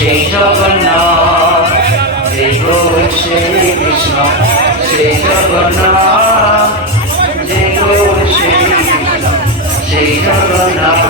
সেই জগন্নাথ, জয় গৌর শ্রী কৃষ্ণ সেই জগন্নাথ, জয় গৌর শ্রী কৃষ্ণ সেই জগন্নাথ।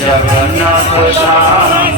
জগন্নাথ স্বামী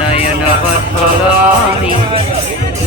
নয়ন পথগামী,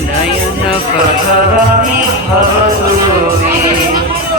নয়ন পথগামী ভবতু মে।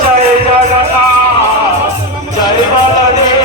জয় জগন্নাথ, জয় বলদেব,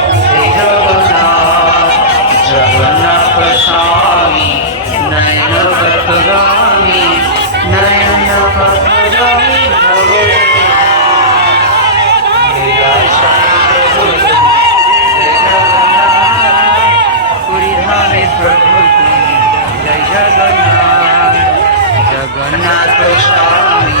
জগন্নাথ স্বামী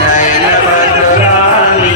নয়ন পথগামী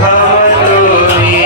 ভবতু মে।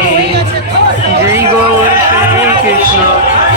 জয় গৌর শ্রী কৃষ্ণ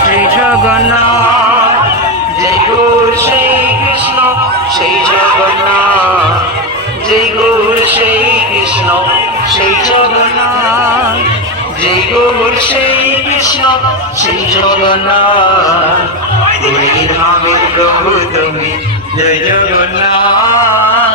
সেই জগন্নাথ, জয় গৌর শ্রী কৃষ্ণ সেই জগন্নাথ, জয় গৌর শ্রী কৃষ্ণ সেই জগন্নাথ, জয় গৌর শ্রী কৃষ্ণ সেই জগন্নাথ। পুরীর ধামের প্রভু তুমি জয় জগন্নাথ,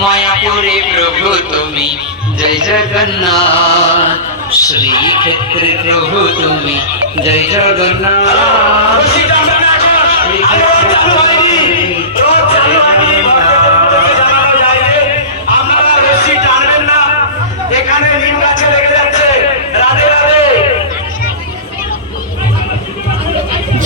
মায়াপুরে প্রভু তুমি জয় জগন্নাথ, শ্রীক্ষেত্রে প্রভু তুমি জয় জগন্নাথ, শ্রীক্ষেত্রে প্রভু তুমি জয় আপনারা রশি টানবেন না, এখানে নিম গাছে লেগে যাচ্ছে। রাধে রাধে।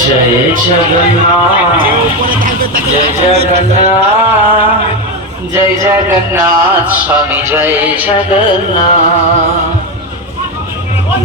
জয় জগন্নাথ, জয় জগন্নাথ, জয় জগন্নাথ স্বামী জয় জগন্নাথ।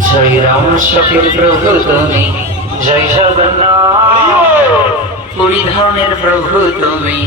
জয় রাম সখীর প্রভু তুমি জয় জগন্নাথ, পুরী ধামের প্রভু তুমি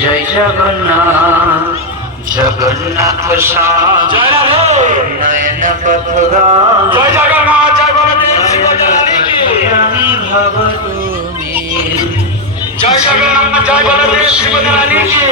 জয় জগন্নাথ। জগন্নাথ স্বামী জয় রাধে। নয়ন পথগামী, জয় জগন্নাথ, জয় বলদেব, শিব জানি কি। ভবতু মে। জয় জগন্নাথ, জয় বলদেব, শিব জানি কি।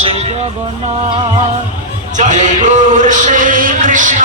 সেই জগন্নাথ, জয় জয় গৌর শ্রী কৃষ্ণ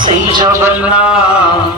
সেই জগন্নাথ,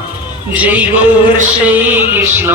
জয় গৌর শ্রী কৃষ্ণ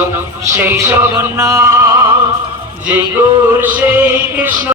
সেই জগন্নাথ, জয় গৌর শ্রী কৃষ্ণ।